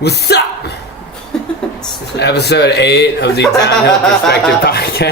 What's up? Episode 8 of the Downhill Perspective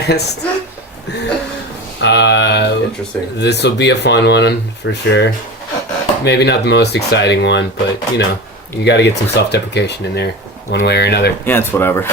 podcast. Interesting. This will be a fun one for sure. Maybe not the most exciting one, but you know, you got to get some self-deprecation in there, one way or another. Yeah, it's whatever.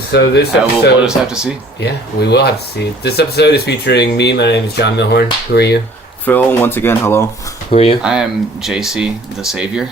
So this episode, we'll just have to see. Yeah, we will have to see. This episode is featuring me. My name is John Milhorn. Who are you? Phil, once again, hello. Who are you? I am JC, the Savior.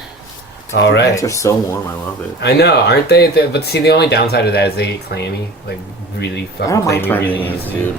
All right. They're so warm. I love it. I know, aren't they? But see, the only downside of that is they get clammy, like really fucking clammy, really easy. Dude.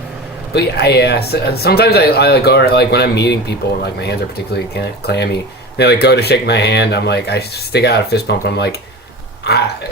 But yeah, sometimes I like go like when I'm meeting people and like my hands are particularly clammy. They like go to shake my hand. I'm like, I stick out a fist bump. I'm like,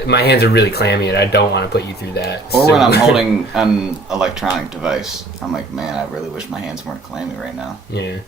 my hands are really clammy, and I don't want to put you through that. Or when I'm holding an electronic device, I'm like, man, I really wish my hands weren't clammy right now. Yeah.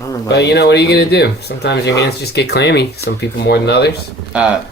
But you know, what are you gonna do? Sometimes your hands just get clammy. Some people more than others. A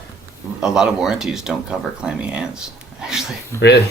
lot of warranties don't cover clammy hands, actually. Really?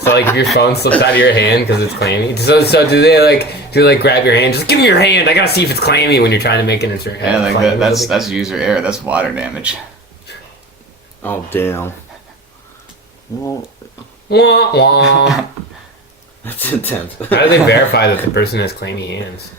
So like if your phone slips out of your hand because it's clammy. So do they grab your hand? Just give me your hand. I gotta see if it's clammy when you're trying to make an insert. Yeah, like that's user error. That's water damage. Oh damn. Well, Wah wah. that's intense. How do they verify that the person has clammy hands?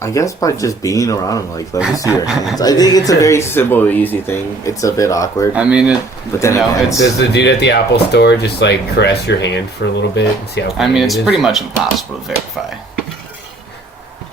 I guess by just being around them, like, let me see your hands. I think it's a very simple, easy thing. It's a bit awkward. I mean, but then does the dude at the Apple store just like caress your hand for a little bit and see how? I mean, it's pretty much impossible to verify.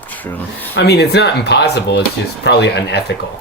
True. I mean, it's not impossible. It's just probably unethical.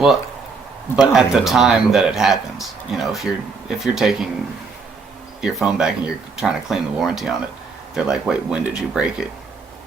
Well, but at the time that it happens, you know, if you're taking your phone back and you're trying to claim the warranty on it, they're like, wait, when did you break it?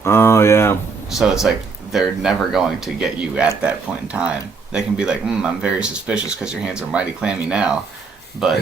Oh yeah. So it's like they're never going to get you at that point in time. They can be like, I'm very suspicious because your hands are mighty clammy now, but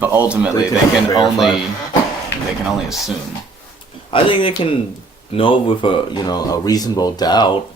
ultimately they can only assume. I think they can know with a reasonable doubt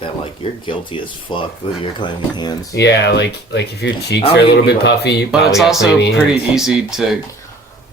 that like you're guilty as fuck with your clammy hands. Yeah, like if your cheeks are a little bit puffy, you but it's also pretty hands. easy to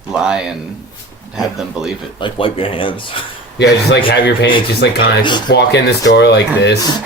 lie and have them believe it. Like wipe your hands. Yeah, just like have your paint, just like kind of just walk in the store like this.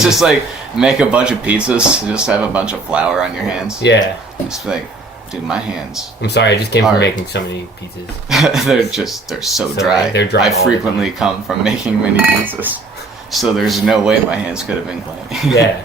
just like make a bunch of pizzas, just have a bunch of flour on your hands. Yeah. Just be like, dude, my hands. I'm sorry, I just came from making so many pizzas. they're so dry. They're dry. I frequently come from making many pizzas. So there's no way my hands could have been clammy. Yeah.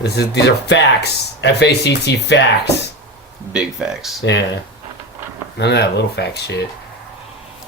These are facts. FACT facts. Big facts. Yeah. None of that little fact shit.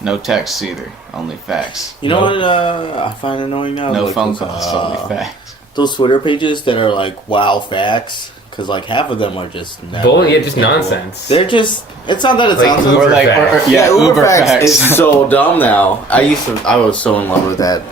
No texts either, only facts. You know what I find annoying now? No like phone calls, only facts. Those Twitter pages that are like, wow, facts. Because like half of them are just... just nonsense. They're just... It's not that it's like nonsense. Uber facts. Uber facts is so dumb now. I was so in love with that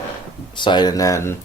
site, and then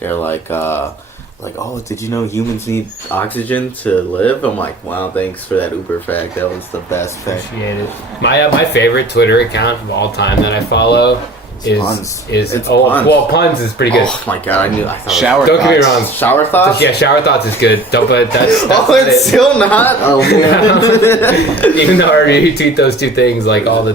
they're like, oh, did you know humans need oxygen to live? I'm like, wow, thanks for that Uber fact. That was the best fact. Appreciate it. My favorite Twitter account of all time that I follow Puns is pretty good. Oh my god, I thought Shower Don't thoughts. get me wrong. Shower thoughts? Yeah, shower thoughts is good. Don't put that's it's still not? Oh man. Even though I retweet those two things like all the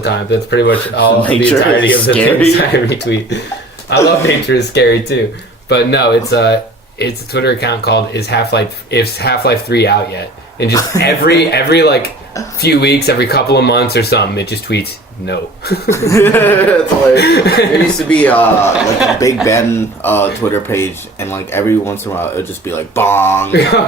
time, that's pretty much all the entirety of the things I retweet. I love Nature is Scary too. But no, it's a Twitter account called Is Half-Life 3 out yet? And just every like few weeks, every couple of months or something, it just tweets no. That's hilarious. There used to be like a Big Ben Twitter page, and like every once in a while it would just be like bong. Oh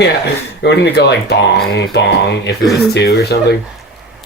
yeah, you wouldn't go like bong bong if it was 2 or something.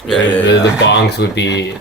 The bongs would be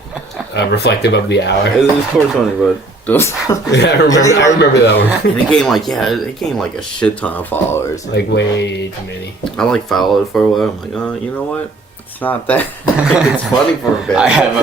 reflective of the hour. It was course funny, but yeah, I remember that one. And it gained like a shit ton of followers. Like way too many. I like followed it for a while. I'm like, oh, you know what? It's not that. It's funny for a bit. I have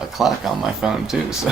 a clock on my phone too. So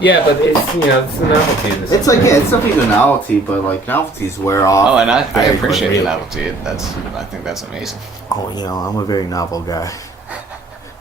yeah, but it's it's a novelty. It's like it's definitely a novelty, but like novelties wear off. Oh, and I appreciate the novelty. I think that's amazing. Oh, I'm a very novel guy.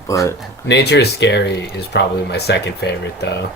But Nature is Scary is probably my second favorite, though.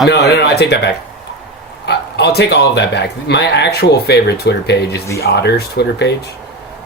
No, I take that back. I'll take all of that back. My actual favorite Twitter page is the Otters Twitter page.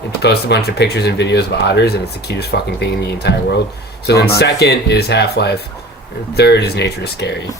It posts a bunch of pictures and videos of otters, and it's the cutest fucking thing in the entire world. So nice. Second is Half-Life, and third is Nature is Scary.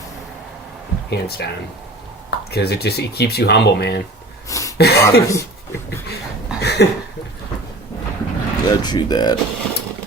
Hands down. Because it keeps you humble, man. Otters. Yeah, true that.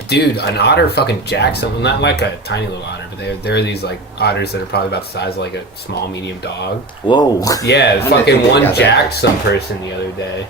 Dude, an otter fucking jacked someone. Not like a tiny little otter, but there are these like otters that are probably about the size of like a small, medium dog. Whoa. Yeah, I fucking didn't think one they got jacked some person the other day.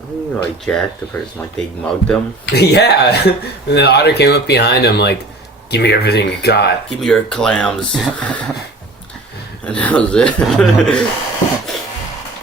I mean, like jacked the person, like they mugged them. Yeah. And the otter came up behind him like, give me everything you got. Give me your clams. And that was it.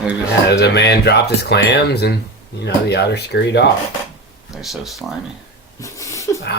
Yeah, the man dropped his clams and, you know, the otter scurried off. They're so slimy.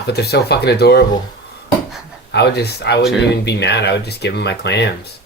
But they're so fucking adorable. I wouldn't True. even be mad. I would just give him my clams.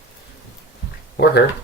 Or her.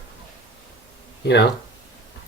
You know.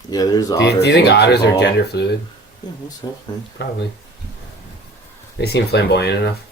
Yeah, there's Do otters. you think otters are gender fluid? Yeah, most definitely. Probably. They seem flamboyant enough.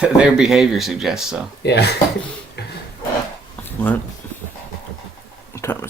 Their behavior suggests so. Yeah. What?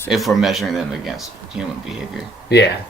If we're measuring them against human behavior. Yeah.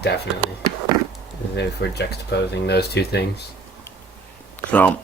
Definitely. If we're juxtaposing those two things. So,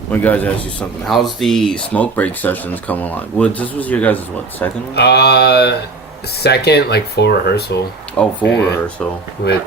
let me guys ask you something. How's the smoke break sessions coming along? Well, this was your guys' what, second one? Second, like full rehearsal. Oh, full yeah. rehearsal. With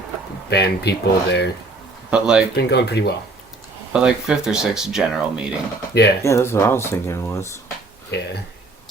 band people there. But It's like been going pretty well. fifth or sixth general meeting. Yeah. Yeah, that's what I was thinking it was. Yeah.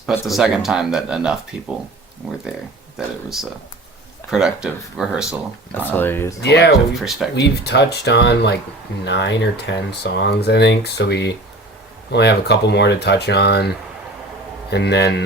But the second time that enough people were there, that it was a productive rehearsal. That's hilarious. Yeah, collective perspective. we've touched on like 9 or 10 songs, I think. So we only have a couple more to touch on, and then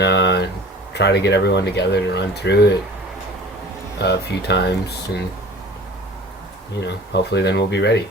try to get everyone together to run through it a few times, and you know, hopefully then we'll be ready.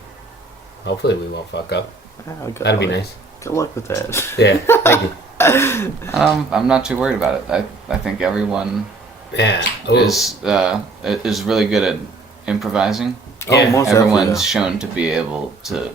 Hopefully we won't fuck up. That'd be nice. Good luck with that. Yeah, thank you. I'm not too worried about it. I think everyone Yeah. is really good at improvising. Yeah. most Everyone's definitely. shown to be able to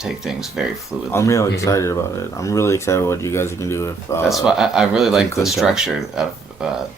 take things very fluidly. I'm really excited about it. I'm really excited what you guys can do if. That's why I really like the good job. structure of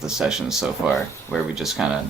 the sessions so far, where we just kind of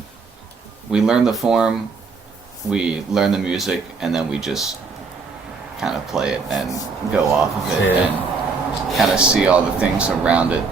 we learn the form, we learn the music, and then we just kind of play it and go off of it and kind of see all the things around it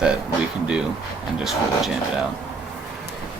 that we can do and just really jam it out.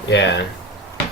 Yeah.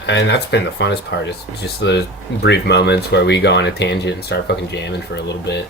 And that's been the funnest part. It's just those brief moments where we go on a tangent and start fucking jamming for a little bit.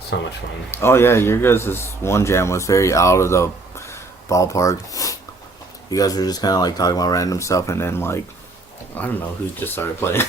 So much fun. Oh yeah, your guys' one jam was very out of the ballpark. You guys were just kind of like talking about random stuff, and then like I don't know who just started playing.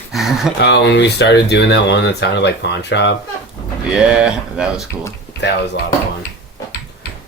Oh, when we started doing that one that sounded like Pawn Shop, Yeah, that was cool. that was a lot of fun.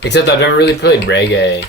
Except I've never really played reggae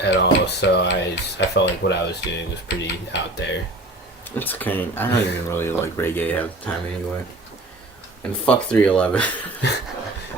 at all, so I felt like what I was doing was pretty out there. It's okay. I don't even really like reggae half the time anyway. And fuck 311.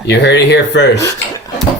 You heard it here first.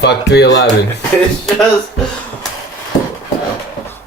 Fuck 311. It's just.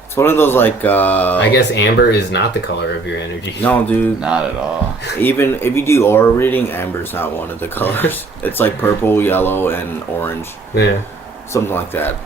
It's one of those like. I guess amber is not the color of your energy. No, dude. Not at all. Even if you do aura reading, amber's not one of the colors. It's like purple, yellow, and orange. Yeah. Something like that.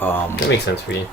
That makes sense for you.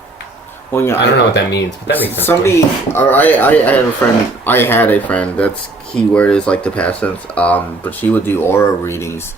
Well, yeah, I don't know what that means, but that makes sense. Somebody, or I had a friend. I had a friend. That's keyword is like the past tense. But she would do aura readings.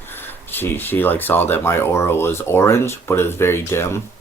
She like saw that my aura was orange, but it was very dim,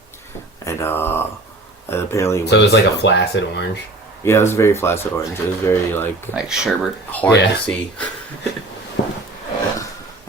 and apparently. So it was like a flaccid orange. Yeah, it was very flaccid orange. It was very like Sherbert. hard Yeah. to see.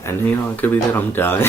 And you know, it could be that I'm dying.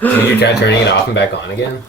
Did you try turning it off and back on again?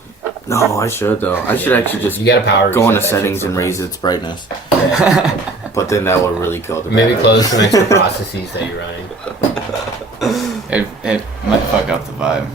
No, I should though. I should actually just You got to power go into reset that settings shit and raise sometimes. its brightness. But then that would really kill the Maybe battery. close some extra processes that you're running. It might fuck up the vibe.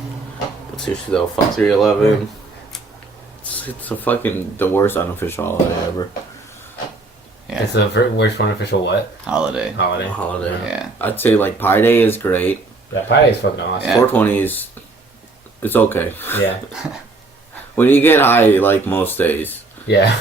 But seriously though, fuck 311. It's a fucking the worst unofficial holiday ever. Yeah. It's the worst unofficial what? Holiday. Holiday. Holiday. Yeah. I'd say like Pi Day is great. Yeah, Pi Day is fucking awesome. Yeah. 420 is it's okay. Yeah. When you get high like most days, Yeah.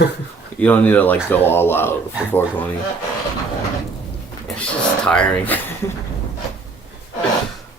you don't need to like go all out for 420. It's just tiring.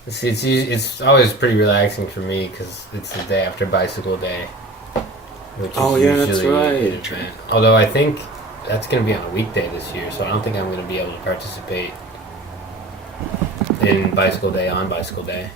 It's always pretty relaxing for me because it's the day after bicycle day. Which is Oh, yeah, that's usually right. an event. Although I think that's going to be on a weekday this year, so I don't think I'm going to be able to participate in bicycle day on bicycle day.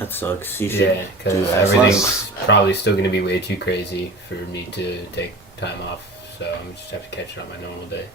That sucks. You should. Yeah, because do that. everything's probably still going to be way too crazy for me to take time off. So I'm just have to catch it on my normal day.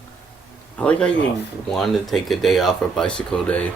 I like how you wanted to take a day off for bicycle day.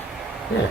Yeah.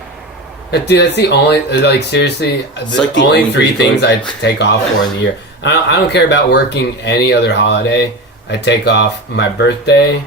Dude, that's the only, like, seriously, the like the only only three thing things I take off for in the year. I don't care about working any other holiday. I take off my birthday,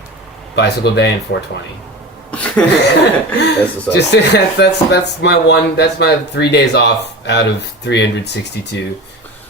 bicycle day, and 420. That's the Just that's my 3 days off out of 362.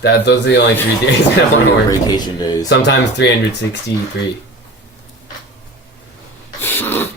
Those are the only 3 days I don't want to work. Vacation days. Sometimes 363.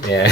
Yeah.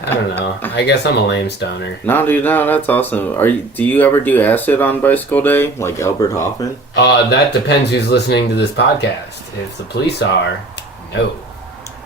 I don't know. I guess I'm a lame stoner. No, dude, no, that's awesome. Do you ever do acid on bicycle day, like Albert Hoffman? That depends who's listening to this podcast. If the police are, no.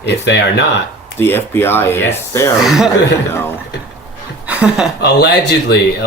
If they are not, The FBI is. Yes. They are. No. allegedly,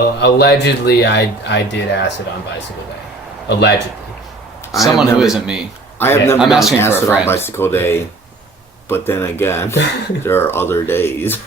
I did acid on bicycle day. Allegedly. Someone who isn't me. I have Yeah. never I'm done asking for a acid on friend. bicycle day, but then again, there are other days.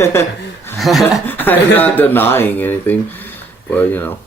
I'm not denying anything, but you know,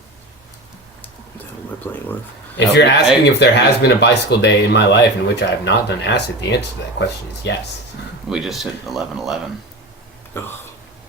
who am I playing with? If you're asking if there has been a bicycle day in my life in which I have not done acid, the answer to that question is yes. We just hit 11/11.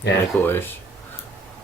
Yeah. Make a wish.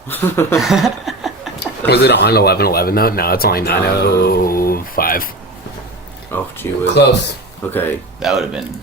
Was it on 11/11 though? No, it's only 9:05. Oh, gee whiz. Close. Okay. That would have been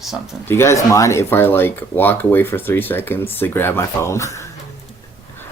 something. Do you guys mind if I like walk away for 3 seconds to grab my phone?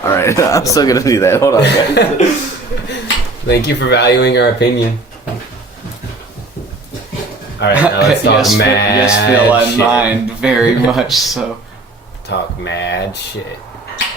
All right, I'm still gonna do that. Hold on, guys. Thank you for valuing our opinion. Alright, now let's talk mad Yes, Phil, I shit. mind very much so. Talk mad shit.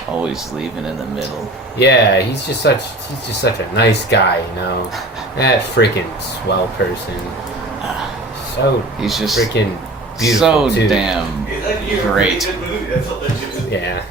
Always leaving in the middle. Yeah, he's just such a nice guy, you know. That freaking swell person. So He's just freaking beautiful so too. damn great. Yeah.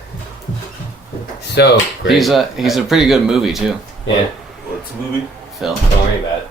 So great. He's a pretty good movie too, yeah. What's the movie? Phil. Don't worry about it.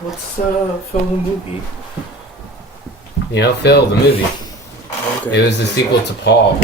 What's film the movie? You know, Phil, the movie. Okay. It was the sequel to Paul.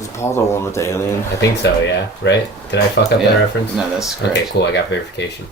Is Paul the one with the alien? I think so, yeah. Right? Did I fuck up that reference? No, that's correct. Okay, cool. I got verification.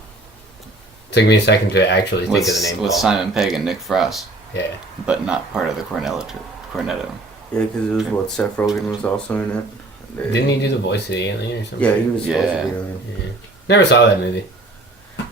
Took me a second to actually think of the name. With Paul. Simon Pegg and Nick Frost, Yeah. but not part of the Cornetto. Yeah, because it was what Seth Rogen was also in it. Didn't he do the voice of the alien or something? Yeah, he was supposed Yeah. to be alien. Yeah. Never saw that movie.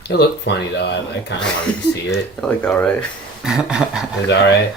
It looked funny though. I kind of wanted to see it. I like alright. It was alright.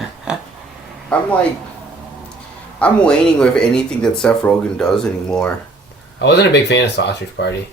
I'm waning with anything that Seth Rogen does anymore. I wasn't a big fan of Sausage Party.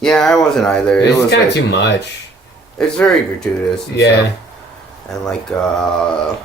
Yeah, I wasn't either. It was was kind of like, too much. It's very gratuitous. And Yeah. stuff. And like, I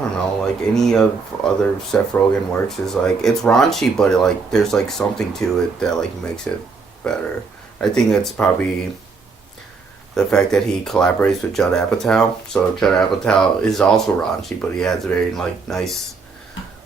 don't know, like any of other Seth Rogen works is like, it's raunchy, but like there's like something to it that like makes it better. I think it's probably the fact that he collaborates with Judd Apatow. So Judd Apatow is also raunchy, but he adds a very like nice,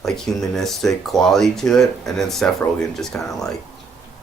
like humanistic quality to it. And then Seth Rogen just kind of like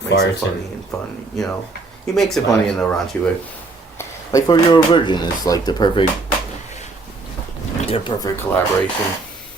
makes it funny and fun. You know, he makes it funny in a raunchy way. Like For Your Virgin is like the perfect collaboration.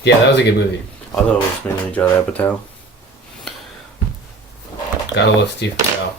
Yeah, that was a good movie. Although it was mainly Judd Apatow. Gotta love Steve Carell.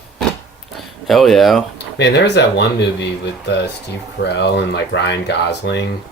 Hell yeah. Man, there was that one movie with Steve Carell and like Ryan Gosling.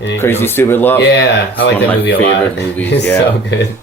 And, Crazy Stupid Love. Yeah, I like one of that my movie a lot. favorite movies, It's yeah. so good.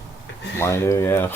Mine do, yeah.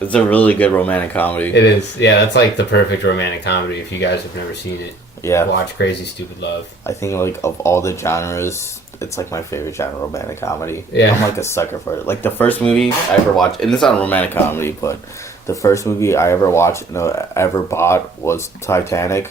It's a really good romantic comedy. It is. Yeah, that's like the perfect romantic comedy. If you guys have never seen it, Yeah. watch Crazy Stupid Love. I think like of all the genres, it's like my favorite genre, romantic comedy. Yeah. I'm like a sucker for it. Like the first movie I ever watched, and it's not a romantic comedy, but the first movie I ever watched, ever bought was Titanic.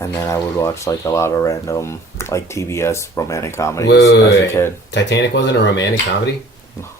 And then I would watch like a lot of random like TBS romantic comedies as a kid. Titanic wasn't a romantic comedy?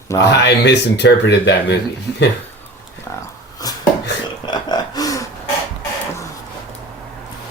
No. I misinterpreted that movie.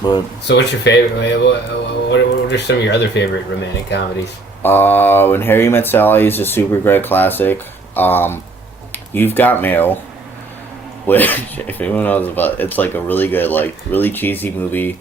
But So what's your favorite? What are some of your other favorite romantic comedies? When Harry Met Sally is a super great classic. You've Got Mail, which if anyone knows about, it's like a really good, like really cheesy movie.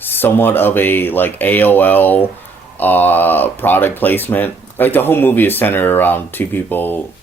Somewhat of a like AOL product placement. Like the whole movie is centered around two people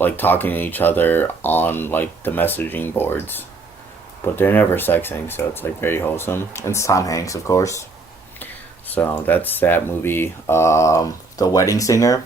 like talking to each other on like the messaging boards, but they're never sexing, so it's like very wholesome. And it's Tom Hanks, of course. So that's that movie. The Wedding Singer,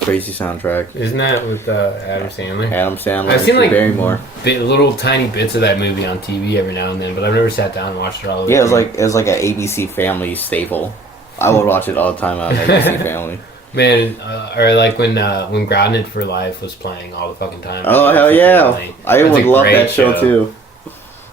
crazy soundtrack. Isn't that with Adam Sandler? Adam Sandler. I've seen like Barrymore. Little tiny bits of that movie on TV every now and then, but I've never sat down and watched it all the way. Yeah, through. it was like an ABC Family staple. I would watch it all the time on ABC Family. Man, or like when Grounded for Life was playing all the fucking time. Oh hell yeah! I That's would a love great that show too.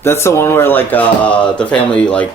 That's the one where like the family like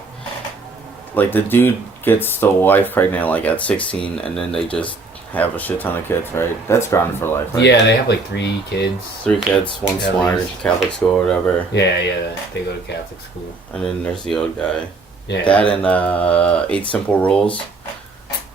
the dude gets the wife pregnant like at 16, and then they just have a shit ton of kids, right? That's Grounded for Life, right? Yeah, they have like 3 kids. 3 kids, one At smart, least. Catholic school or whatever. Yeah, they go to Catholic school. And then there's the old guy. Yeah. That and 8 Simple Rules.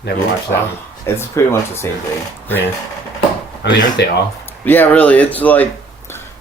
Never watched that one. It's pretty much the same thing. Yeah. I mean, aren't they all? Yeah, really. It's like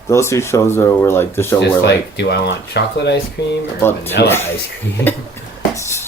those 2 shows were like the show Just where like, do I want chocolate ice cream or But- vanilla ice cream?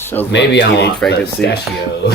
shows Maybe about I teenage want pregnancy. pistachio.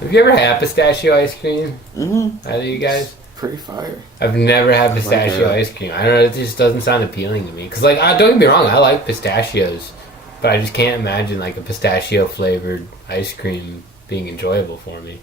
Have you ever had pistachio ice cream? Mm-hmm. Either of you guys? Pretty fire. I've never had pistachio Like, ice cream. I don't know. It just doesn't sound appealing to me. Because, like, don't get me wrong, I like pistachios, but I just can't imagine like a pistachio flavored ice cream being enjoyable for me.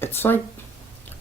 It's like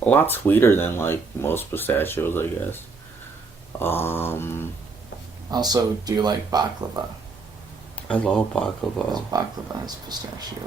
a lot sweeter than like most pistachios, I guess. Also, do you like baklava? I love Because baklava. baklava is pistachio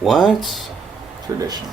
What? traditionally.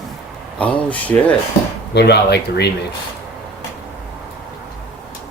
Oh shit! What about like the remix?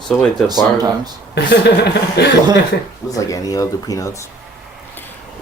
So wait, the bar Sometimes. it was like any other peanuts.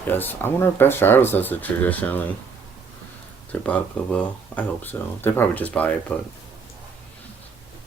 Yes, I wonder if Best Charles does it traditionally. Their baklava. I hope so. They probably just buy it, but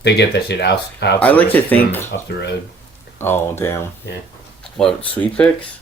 They get that shit out. I like to think- up the road. oh damn. Yeah. What, Sweet Fix?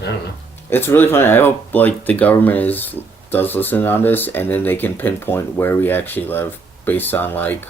I don't know. It's really funny. I hope like the government does listen on this, and then they can pinpoint where we actually live based on like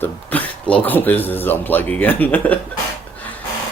the local businesses unplug again.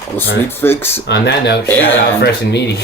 Oh, Sweet Alright. Fix. On that note, shout out And- Fresh and Meaty.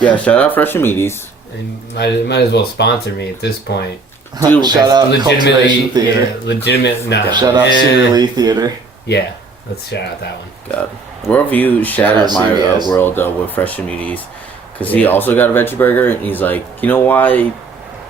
Yeah, shout out Fresh and Meaties. And might as well sponsor me at this point. Dude, Shout out Legitimately, Cultivation Theater. yeah, legitimate. Nah, Shout out Cedar Lee Theater. Yeah, let's shout out that one. God. Worldview shattered Shout out my CBS. world with Fresh and Meaties. Because he Yeah. also got a veggie burger, and he's like, you know why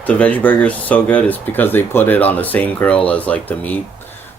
the veggie burger is so good? It's because they put it on the same grill as like the meat.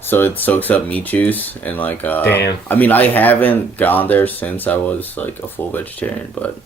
So it soaks up meat juice and like Damn. I mean, I haven't gone there since I was like a full vegetarian, but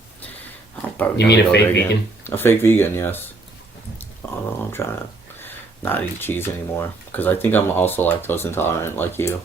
I'll probably You mean never a go there fake again. vegan? A fake vegan, yes. Although I'm trying to not eat cheese anymore because I think I'm also lactose intolerant, like you.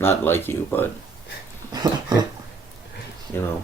Not like you, but you know,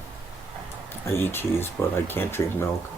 I eat cheese, but I can't drink milk.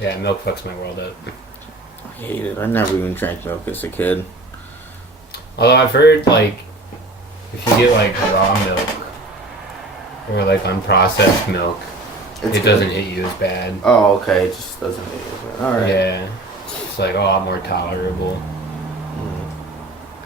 Yeah, milk fucks my world up. I hate it. I never even drank milk as a kid. Although I've heard like if you get like raw milk or like unprocessed milk, It's it doesn't hit you as bad. Oh, okay. It just doesn't hit you. All right. Yeah, it's like a lot more tolerable.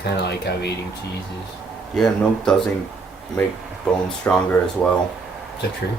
Kind of like how eating cheese is. Yeah, milk doesn't make bones stronger as well. Is that true?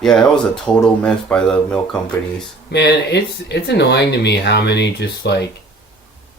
Yeah, that was a total myth by the milk companies. Man, it's annoying to me how many just like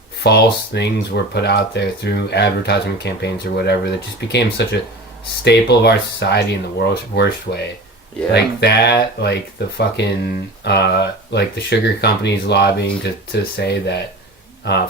false things were put out there through advertisement campaigns or whatever that just became such a staple of our society in the worst way. Yeah. Like that, like the fucking like the sugar companies lobbying to say that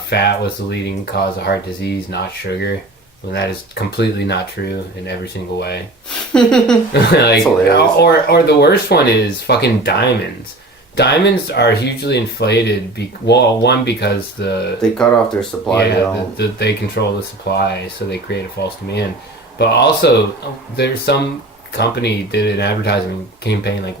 fat was the leading cause of heart disease, not sugar. When that is completely not true in every single way. Like, hilarious. or the worst one is fucking diamonds. Diamonds are hugely inflated. One because They cut off their supply. they control the supply, so they create a false demand. But also, there's some company did an advertising campaign like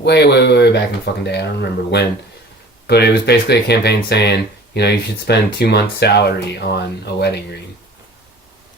way back in the fucking day. I don't remember when, but it was basically a campaign saying, you know, you should spend 2 months' salary on a wedding ring.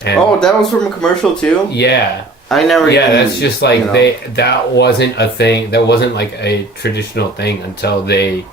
And Oh, that was from a commercial too? yeah. I never Yeah, even, that's just like you know. that wasn't a thing. That wasn't like a traditional thing until they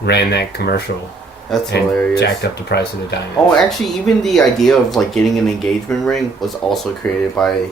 ran that commercial That's and hilarious. jacked up the price of the diamonds. Oh, actually, even the idea of like getting an engagement ring was also created by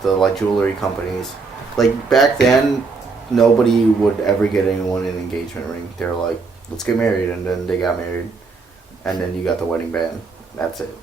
the like jewelry companies. Like back then, nobody would ever get anyone an engagement ring. They're like, "Let's get married," and then they got married. and then you got the wedding band. That's it.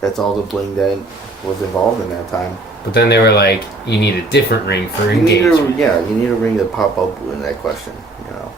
That's all the bling that was involved in that time. But then they were like, you need a different ring for engagement. You need a ring to pop up in that question, you know.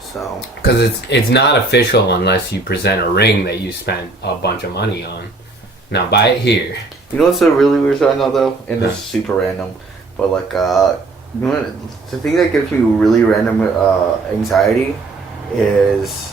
So. Because it's not official unless you present a ring that you spent a bunch of money on. Now buy it here. You know what's a really weird side note though? And this is super random. But like, you know what, the thing that gives me really random anxiety is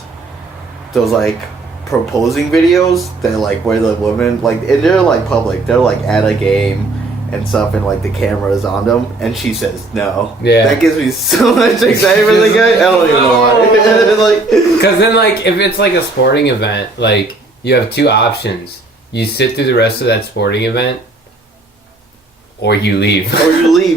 those like proposing videos that like where the women like, and they're like public, they're like at a game and stuff, and like the camera is on them, and she says no. Yeah, that gives me so much anxiety for the guy. I don't even know why. Like, because then like if it's like a sporting event, like you have two options: you sit through the rest of that sporting event, or you leave.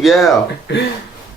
Yeah.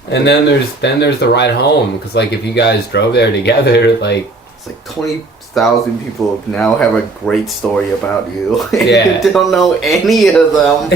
And then there's the ride home, because like if you guys drove there together, like it's like 20,000 people now have a great story about you. Yeah. You don't know any of them.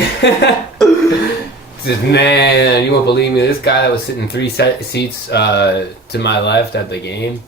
Just, man, you won't believe me. This guy that was sitting 3 seats to my left at the game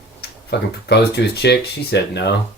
fucking proposed to his chick. She said no.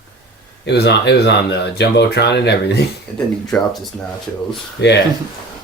It was on the jumbotron and everything. And then he dropped his nachos. Yeah.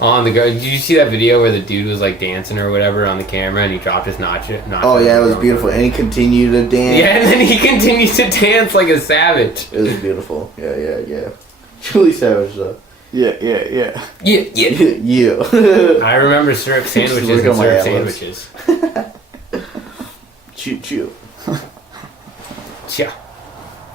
On the go. Did you see that video where the dude was like dancing or whatever on the camera and he dropped his nacho? Oh yeah, it was beautiful, and he continued to dance. Yeah, and then he continued to dance like a savage. It was beautiful. Yeah. Truly savage though. Yeah. I remember syrup sandwiches and syrup sandwiches. Chew. Yeah.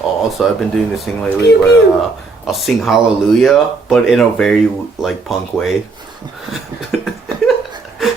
Also, I've been doing this thing lately where I'll sing Hallelujah, but in a very like punk way.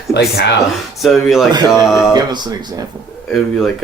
Like how? So it'd be like give us an example. It would be like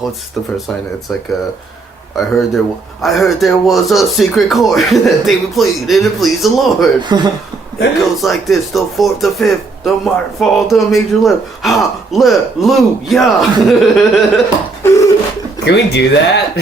what's the first line? It's like I heard there was a secret chord that David played and it pleased the Lord. It goes like this: the fourth, the fifth, the minor fall, the major lift. Hallelujah. Can we do that?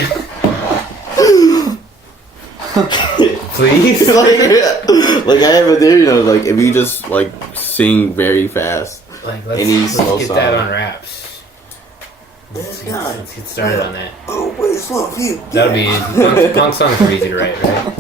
Please? like I have a theory, you know, like if you just like sing very fast, like let's get that on raps. Let's get started on that. Always love you. That'll be easy. Punk songs are easy to write, right?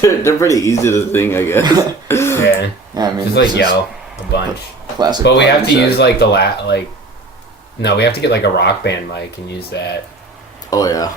They're pretty easy to sing, I guess. Yeah. I mean, just like yell a bunch. Classic. But we have to use like no, we have to get like a rock band mic and use that. Oh yeah.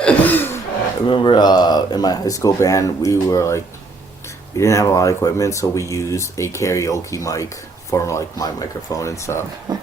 I remember in my high school band we didn't have a lot of equipment, so we used a karaoke mic for like my microphone and stuff. And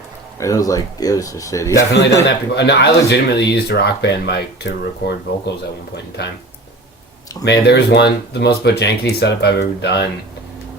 it was just shitty. Definitely done that before. No, I legitimately used a rock band mic to record vocals at one point in time. Man, there was the most bojankety setup I've ever done.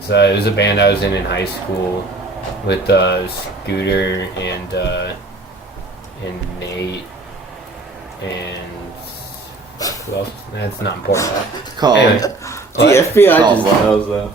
So it was a band I was in high school with Scooter and Nate and who else? That's not important. Called Anyway, The FBI Called just what? knows though.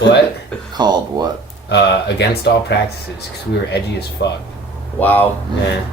what? Called what? Against all practices, because we were edgy as fuck. Wow. Yeah.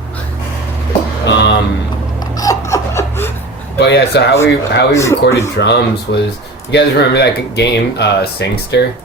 But yeah, so how we recorded drums was, you guys remember that game Singster?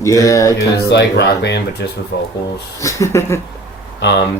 Yeah, It was like rock band but just with vocals.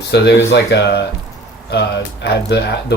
So there was like the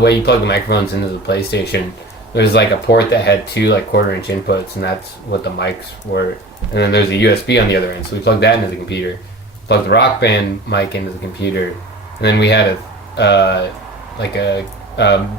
way you plug the microphones into the PlayStation, there's like a port that had 2 like 1/4-inch inputs, and that's what the mics were. And then there's a USB on the other end, so we plugged that into the computer, plugged the rock band mic into the computer, and then we had a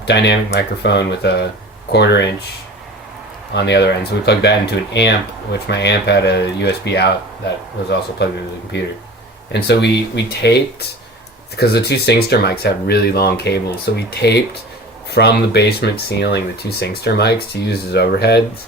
dynamic microphone with a 1/4-inch on the other end. So we plugged that into an amp, which my amp had a USB out that was also plugged into the computer. And so we taped, because the 2 Singster mics had really long cables, so we taped from the basement ceiling the 2 Singster mics to use as overheads.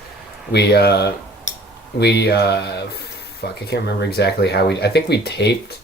I can't remember exactly how I think we taped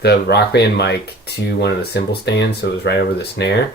the rock band mic to one of the cymbal stands, so it was right over the snare.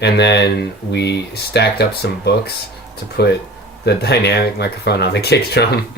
And then we stacked up some books to put the dynamic microphone on the kick drum,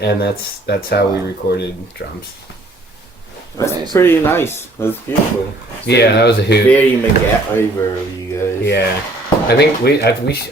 and that's how we recorded drums. That's pretty nice. That's beautiful. Yeah, that was a hoot. Very MacGyver of you guys. Yeah, I think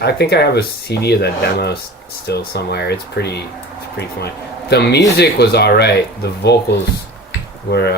I think I have a CD of that demo still somewhere. It's pretty fun. The music was all right. The vocals were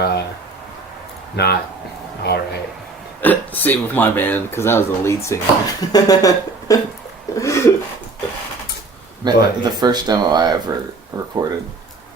not all right. Same with my band, because I was the lead singer. The first demo I ever recorded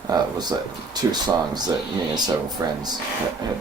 was like 2 songs that me and several friends had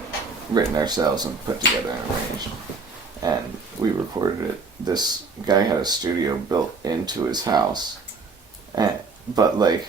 written ourselves and put together and arranged. And we recorded it. This guy had a studio built into his house, but like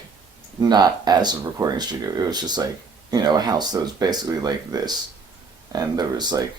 not as a recording studio. It was just like, you know, a house that was basically like this. And there was like,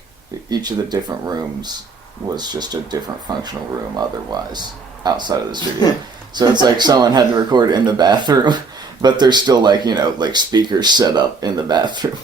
each of the different rooms was just a different functional room otherwise outside of the studio. So it's like someone had to record in the bathroom, but there's still like, you know, like speakers set up in the bathroom.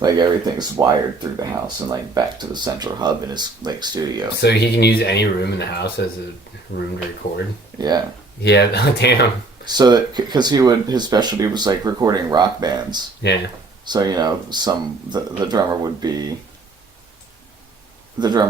like everything's wired through the house and like back to the central hub in his like studio. So he can use any room in the house as a room to record? Yeah. Yeah, damn. So because his specialty was like recording rock bands. Yeah. So, you know, the drummer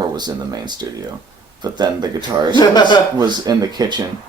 was in the main studio, but then the guitarist was in the kitchen,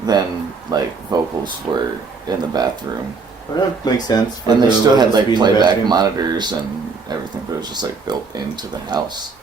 then like vocals were in the bathroom. Well, that makes sense. And they still had like playback monitors and everything, but it was just like built into the house.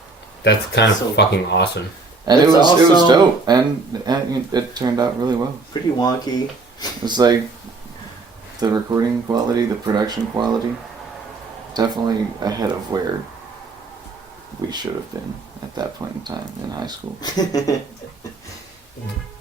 That's kind of fucking awesome. And it was awesome. dope, and it turned out really well. Pretty wonky. It was like the recording quality, the production quality, definitely ahead of where we should have been at that point in time in high school.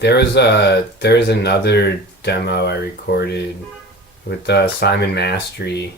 There was another demo I recorded with Simon Mastery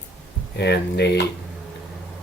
and Nate.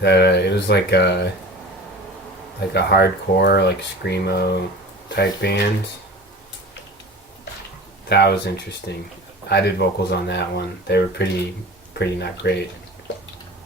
It was like a hardcore, like screamo type band. That was interesting. I did vocals on that one. They were pretty not great.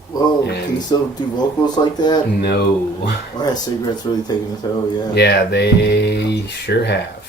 Whoa, can you still do vocals like that? No. Or has cigarettes really taken a toll? Yeah. Yeah, they sure have.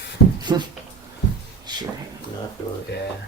Sure. Yeah, I feel it. Yeah.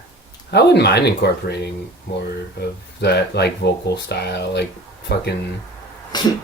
I wouldn't mind incorporating more of that, like, vocal style, like, fucking,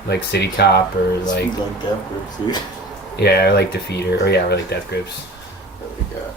like, City Cop, or, like... Like Death Grips, dude. Yeah, or, like, Defeater, or, yeah, or, like, Death Grips. There we go.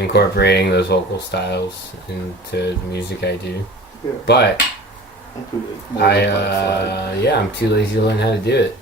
Incorporating those vocal styles into the music I do. Yeah. But, I'm too lazy to learn how to do it.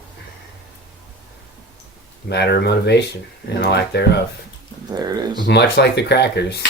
Matter of motivation, and a lack thereof. There it is. Much like the Crackers,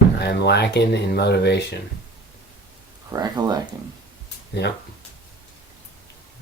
I am lacking in motivation. Crack-a-lackin'. Yep.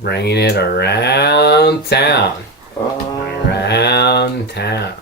Bringing it around town. Around town.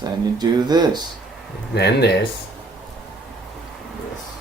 Then you do this. Then this. Yes.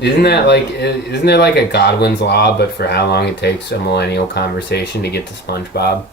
Isn't there like a Godwins Law, but for how long it takes a millennial conversation to get to SpongeBob?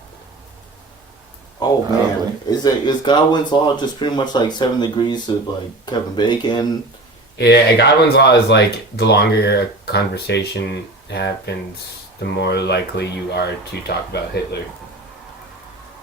Oh Probably. man, is Godwin's Law just pretty much like 7 degrees of like Kevin Bacon? Yeah, Godwin's Law is like the longer a conversation happens, the more likely you are to talk about Hitler.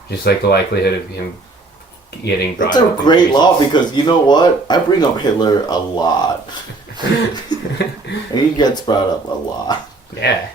Just like the likelihood of him getting brought It's up. a great law because you know what? I bring up Hitler a lot. And he gets brought up a lot. Yeah.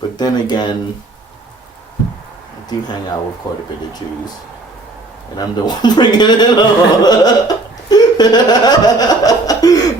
But then again, I do hang out with quite a bit of Jews. And I'm the one bringing it up.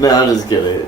No, I'm just kidding.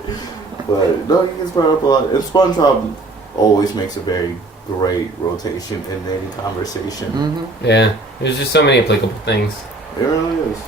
But no, he gets brought up a lot. And SpongeBob always makes a very great rotation in any conversation. Mm-hmm. Yeah. There's just so many applicable things. It really is.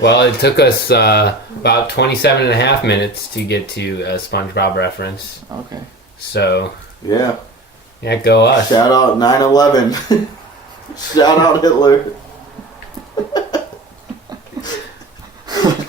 Well, it took us about 27 and a half minutes to get to a SpongeBob reference. Okay. So, Yeah. go us. Shout out 9/11. Shout out Hitler.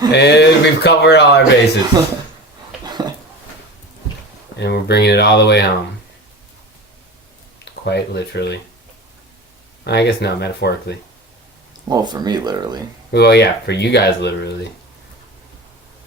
And we've covered all our bases. And we're bringing it all the way home. Quite literally. I guess no, metaphorically. Well, for me, literally. Well, yeah, for you guys, literally.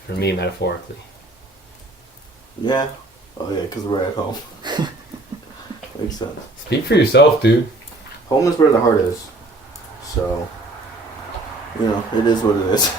For me, metaphorically. Yeah. Oh yeah, because we're at home. Makes sense. Speak for yourself, dude. Home is where the heart is. So, you know, it is what it is.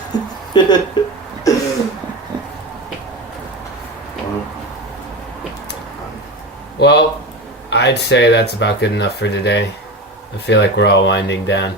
Well, I'd say that's about good enough for today. I feel like we're all winding down.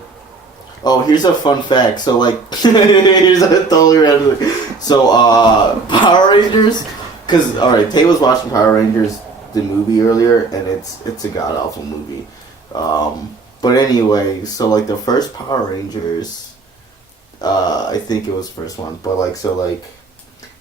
Oh, here's a fun fact. So, like, here's a totally random thing. So, Power Rangers, Because, alright, Tay was watching Power Rangers, the movie, earlier, and it's a god-awful movie. But anyway, so, like, the first Power Rangers, I think it was the first one, but, like, so, like,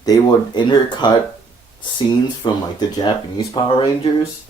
they would intercut scenes from, like, the Japanese Power Rangers,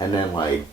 and then, like,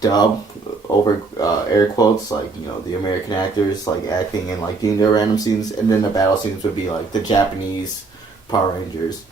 dub over air quotes, like, you know, the American actors, like, acting and, like, doing their random scenes, and then the battle scenes would be, like, the Japanese Power Rangers.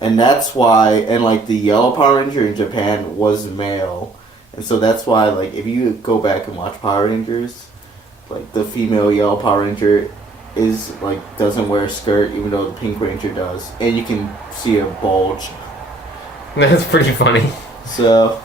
And that's why, and, like, the yellow Power Ranger in Japan was male, and so that's why, like, if you go back and watch Power Rangers, like, the female yellow Power Ranger is, like, doesn't wear a skirt, even though the Pink Ranger does, and you can see a bulge. That's pretty funny. So...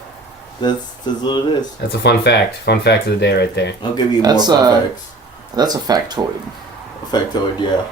That's what it is. That's a fun fact. Fun fact of the day right there. I'll give you more fun facts. That's a factoid. A factoid, yeah.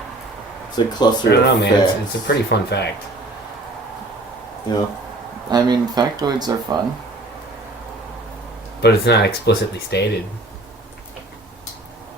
It's a cluster I don't know, of man. facts. It's a pretty fun fact. Yeah. I mean, factoids are fun. But it's not explicitly stated.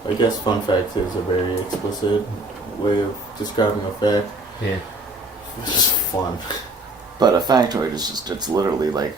I guess fun fact is a very explicit way of describing a fact. Yeah. It's just fun. But a factoid is just, it's literally like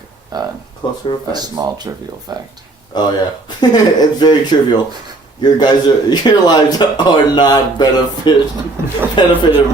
Cluster of a facts. small trivial fact. Oh, yeah. It's very trivial. Your lives are not benefited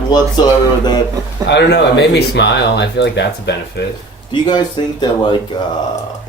whatsoever with that. I don't know. It made me smile. I feel like that's a benefit. Do you guys think that, like,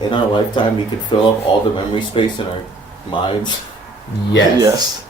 in our lifetime, we could fill up all the memory space in our minds? Yes. Yes.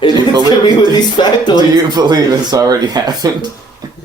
It's gonna be with these factoids. Do you believe it's already happened?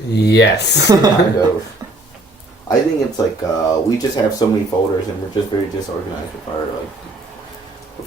Yes. Kind of. I think it's like we just have so many folders and we're just very disorganized with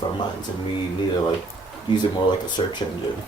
our minds, and we need to like use it more like a search engine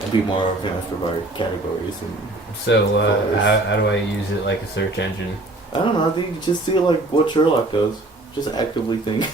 and be more organized with our categories and. So how do I use it like a search engine? I don't know. I think you just do like what Sherlock does, just actively think.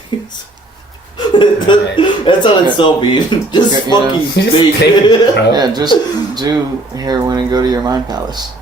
That sounded so mean. Just fucking think. Yeah, just do heroin and go to your mind palace.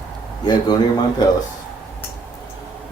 Yeah, go to your mind palace.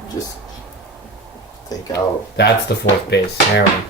Just think out. That's the fourth base. Heroin.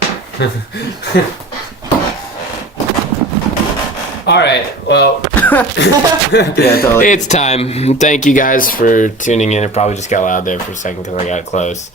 Alright, well. Yeah, totally. It's time. Thank you guys for tuning in. It probably just got loud there for a second because I got close.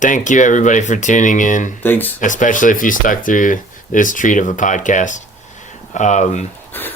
Thank you, everybody, for tuning in. Thanks. Especially if you stuck through this treat of a podcast. No,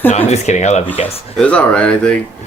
I'm just kidding. I love you guys. It was alright, I think. It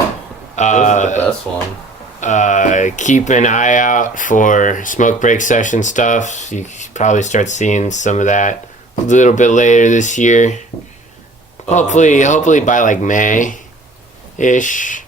was the best one. Keep an eye out for smoke break session stuff. You can probably start seeing some of that a little bit later this year. Hopefully by like May-ish,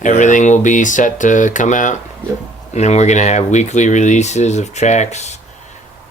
everything will be set to come out. Yep. And then we're going to have weekly releases of tracks.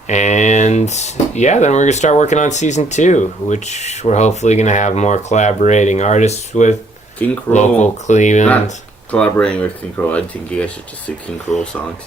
And yeah, then we're going to start working on season 2, which we're hopefully going to have more collaborating artists with. King Cruel. Local Cleveland. Not collaborating with King Cruel. I think you guys should just do King Cruel songs.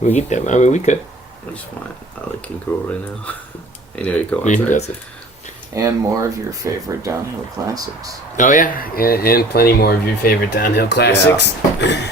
We get that. I mean, we could. I just want. I like King Cruel right now. Anyway, go on. Who Sorry. does it? And more of your favorite downhill classics. Oh yeah, and plenty more of your favorite downhill classics.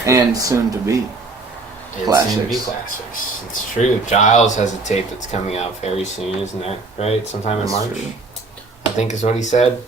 And soon to be. And Classics. soon to be classics. It's true. Giles has a tape that's coming out very soon, isn't that right? Sometime in That's March, true. I think is what he said.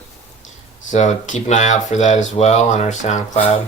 So keep an eye out for that as well on our SoundCloud.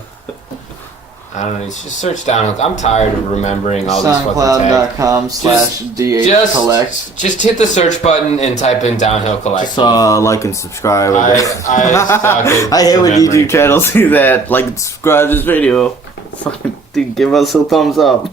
I don't know. Just search downhill. I'm tired of remembering all these fucking tags. SoundCloud.com/DH-Collect. Just hit the search button and type in Downhill Collect. Just like and subscribe. I suck at I hate when remembering. YouTube channels do that. Like and subscribe to this video. Fucking dude, give us a thumbs up.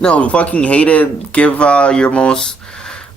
No, fucking hate it. Give your most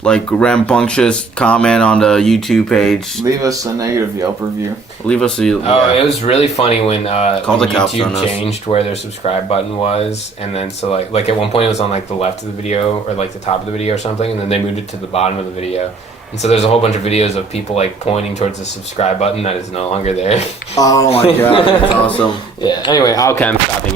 like rambunctious comment on the YouTube page. Leave us a negative Yelp review. Leave us a. Oh, it was really funny when Call the cops on YouTube us. changed where their subscribe button was, and then so like at one point it was on like the left of the video or like the top of the video or something, and then they moved it to the bottom of the video. And so there's a whole bunch of videos of people like pointing towards the subscribe button that is no longer there. Oh my god, that's awesome. Yeah. Anyway, I'm stopping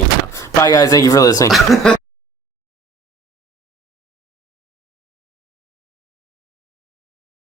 it now. Bye guys, thank you for listening.